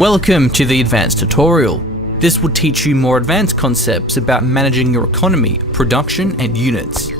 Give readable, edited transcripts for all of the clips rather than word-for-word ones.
Welcome to the advanced tutorial. This will teach you more advanced concepts about managing your economy, production and units.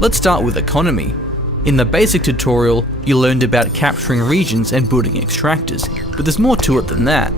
Let's start with economy. In the basic tutorial, you learned about capturing regions and building extractors, but there's more to it than that.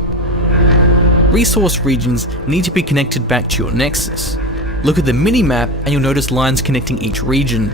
Resource regions need to be connected back to your nexus. Look at the mini-map and you'll notice lines connecting each region.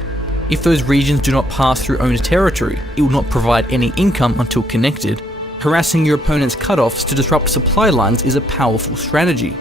If those regions do not pass through owned territory, it will not provide any income until connected. Harassing your opponent's cutoffs to disrupt supply lines is a powerful strategy.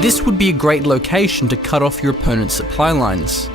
This would be a great location to cut off your opponent's supply lines.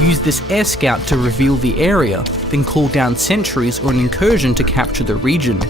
Use this air scout to reveal the area, then call down sentries or an incursion to capture the region.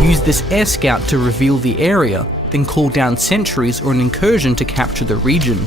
Use this air scout to reveal the area, then call down sentries or an incursion to capture the region.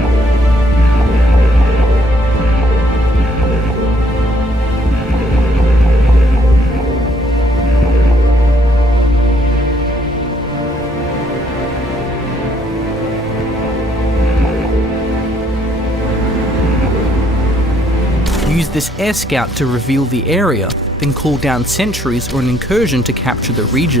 Use this air scout to reveal the area, then call down sentries or an incursion to capture the region.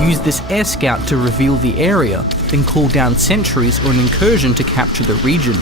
Use this air scout to reveal the area, then call down sentries or an incursion to capture the region.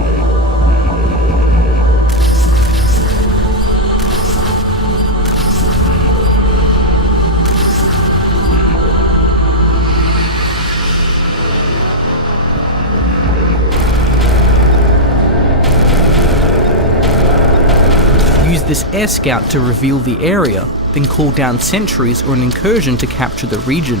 Use this air scout to reveal the area, then call down sentries or an incursion to capture the region.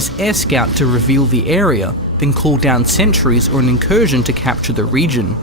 this air scout to reveal the area, then call down sentries or an incursion to capture the region.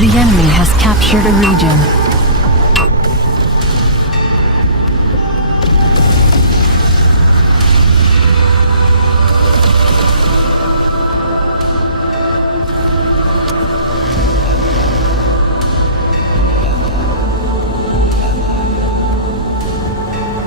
The enemy has captured a region.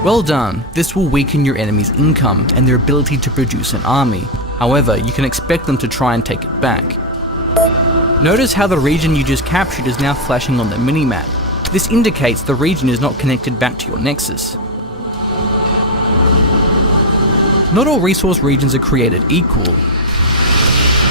Well done, this will weaken your enemy's income and their ability to produce an army. However, you can expect them to try and take it back. Notice how the region you just captured is now flashing on the minimap. This indicates the region is not connected back to your nexus. Not all resource regions are created equal.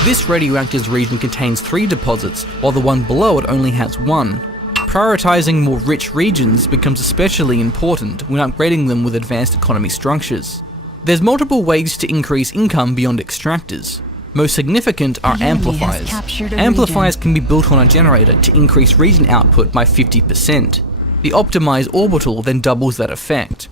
This radioactive region contains 3 deposits, while the one below it only has 1. Prioritizing more rich regions becomes especially important when upgrading them with advanced economy structures. There's multiple ways to increase income beyond extractors. Most significant are amplifiers. Amplifiers can be built on a generator to increase region output by 50%. The optimized orbital then doubles that effect.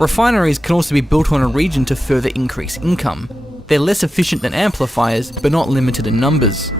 Refineries can also be built on a region to further increase income. They're less efficient than amplifiers, but not limited in numbers.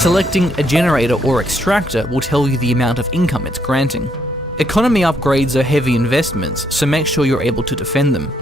Selecting a generator or extractor will tell you the amount of income it's granting. Economy upgrades are heavy investments, so make sure you're able to defend them.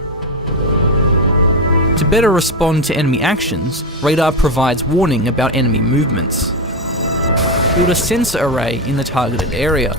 To better respond to enemy actions, radar provides warning about enemy movements. Build a sensor array in the targeted area.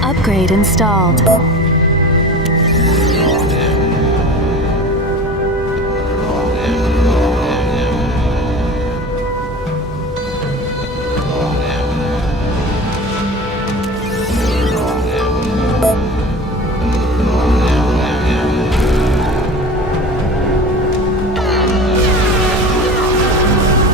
Upgrade installed.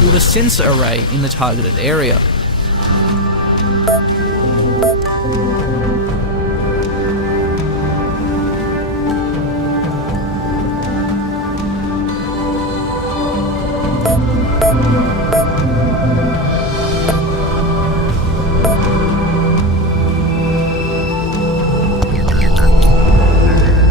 Build a sensor array in the targeted area.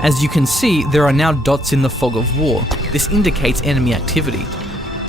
As you can see, there are now dots in the fog of war. This indicates enemy activity.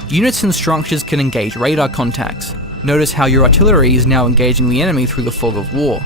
Units and structures can engage radar contacts. Notice how your artillery is now engaging the enemy through the fog of war.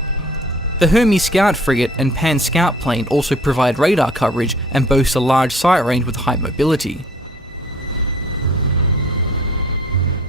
The Hermes Scout Frigate and Pan Scout Plane also provide radar coverage and boast a large sight range with high mobility.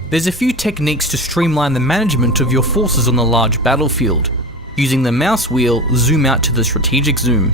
There's a few techniques to streamline the management of your forces on the large battlefield. Using the mouse wheel, zoom out to the strategic zoom.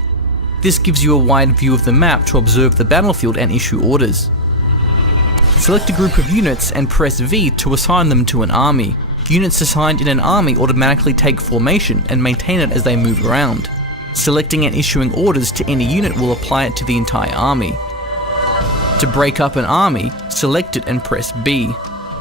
This gives you a wide view of the map to observe the battlefield and issue orders. Select a group of units and press V to assign them to an army. Units assigned in an army automatically take formation and maintain it as they move around. Selecting and issuing orders to any unit will apply it to the entire army. To break up an army, select it and press B.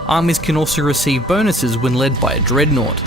Armies can also receive bonuses when led by a dreadnought.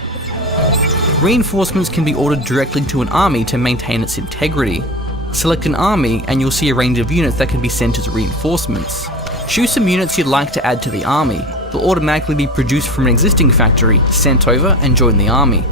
Reinforcements can be ordered directly to an army to maintain its integrity. Select an army and you'll see a range of units that can be sent as reinforcements. Choose some units you'd like to add to the army. They'll automatically be produced from an existing factory, sent over and join the army.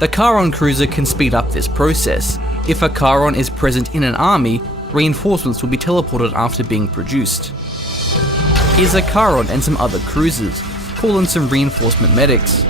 The Charon cruiser can speed up this process. If a Charon is present in an army, reinforcements will be teleported after being produced. Here's a Charon and some other cruisers. Call in some reinforcement medics.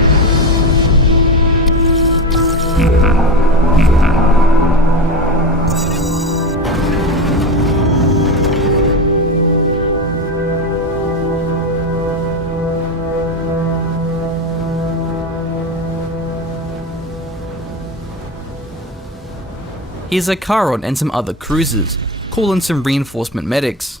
Here's a Charon and some other cruisers. Call in some reinforcement medics.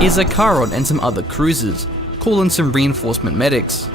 Here's a Charon and some other cruisers. Call in some reinforcement medics.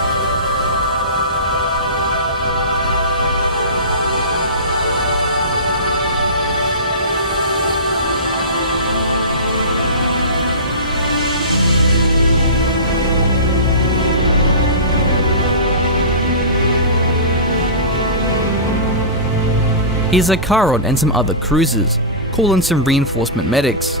Here's a Charon and some other cruisers. Call in some reinforcement medics.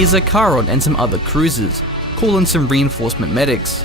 Here's a Charon and some other cruisers. Call in some reinforcement medics.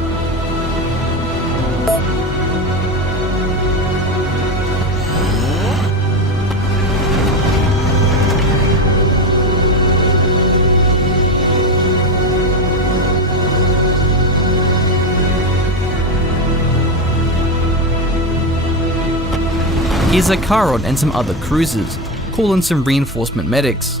Here's a Charon and some other cruisers. Call in some reinforcement medics.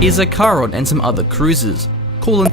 Here's a Charon and some other cruisers. Call in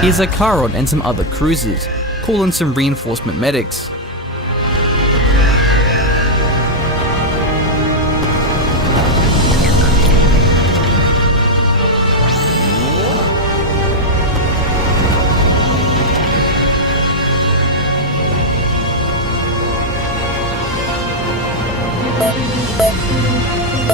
Here's a Charon and some other cruisers. Call in some reinforcement medics.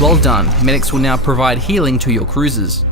Well done, medics will now provide healing to your cruisers.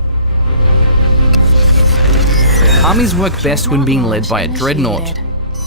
Armies work best when being led by a dreadnought.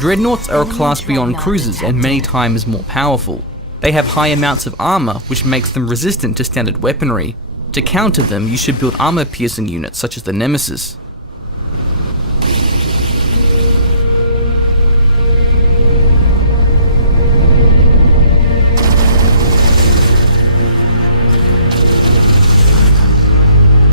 Dreadnoughts are a class beyond cruisers and many times more powerful. They have high amounts of armor, which makes them resistant to standard weaponry. To counter them, you should build armor-piercing units such as the Nemesis.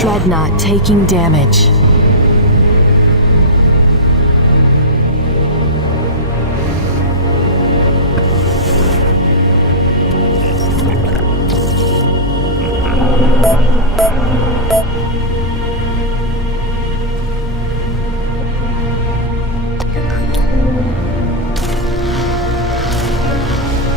Dreadnought taking damage.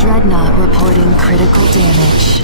Dreadnought reporting critical damage.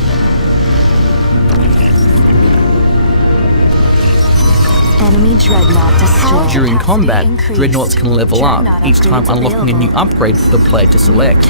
Enemy Dreadnought destroyed. During combat, Dreadnoughts can level up, each time unlocking a new upgrade for the player to select.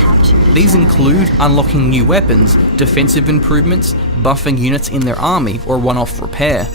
These include unlocking new weapons, defensive improvements, buffing units in their army, or one-off repair.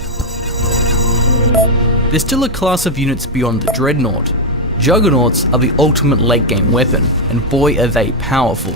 there's still a class of units beyond the Dreadnought. Juggernauts are the ultimate late game weapon, and boy are they powerful.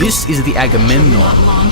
This is the Agamemnon.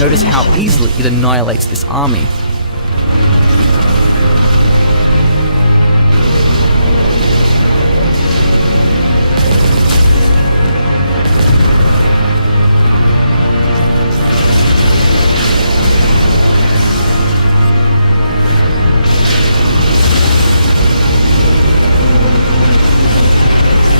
Notice how easily it annihilates this army.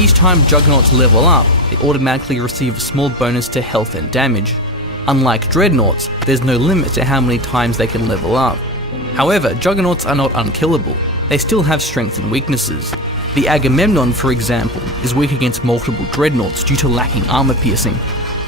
Each time Juggernauts level up, they automatically receive a small bonus to health and damage. Unlike Dreadnoughts, there's no limit to how many times they can level up. However, Juggernauts are not unkillable, they still have strengths and weaknesses. The Agamemnon, for example, is weak against multiple Dreadnoughts due to lacking armor piercing.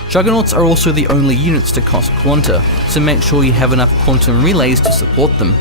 Juggernauts are also the only units to cost Quanta, so make sure you have enough quantum relays to support them.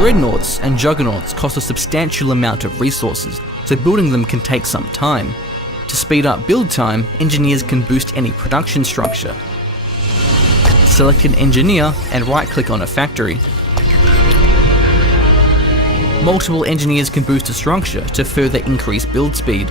Dreadnoughts and Juggernauts cost a substantial amount of resources, so building them can take some time. To speed up build time, engineers can boost any production structure. Select an engineer and right-click on a factory. Multiple engineers can boost a structure to further increase build speed.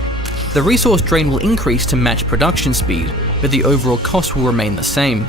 The resource drain will increase to match production speed, but the overall cost will remain the same.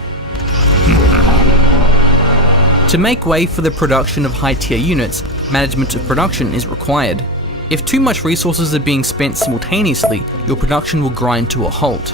To make way for the production of high-tier units, management of production is required. If too much resources are being spent simultaneously, your production will grind to a halt.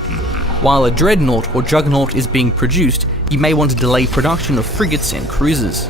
While a Dreadnought or Juggernaut is being produced, you may want to delay production of frigates and cruisers.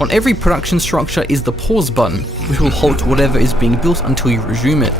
On every production structure is the pause button, which will halt whatever is being built until you resume it.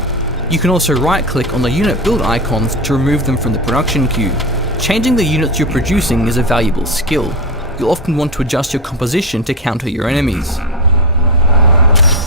You can also right-click on the unit build icons to remove them from the production queue. Changing the units you're producing is a valuable skill. You'll often want to adjust your composition to counter your enemies.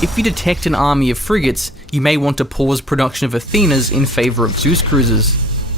If you detect an army of frigates, you may want to pause production of Athenas in favour of Zeus cruisers.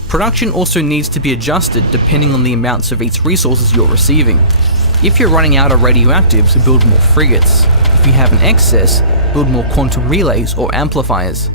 Production also needs to be adjusted depending on the amounts of each resources you're receiving. If you're running out of radioactives, build more frigates. If you have an excess, build more quantum relays or amplifiers.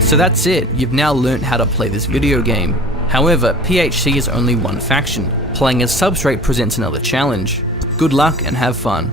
So that's it, you've now learnt how to play this video game. However, PHC is only one faction. Playing as Substrate presents another challenge. Good luck and have fun.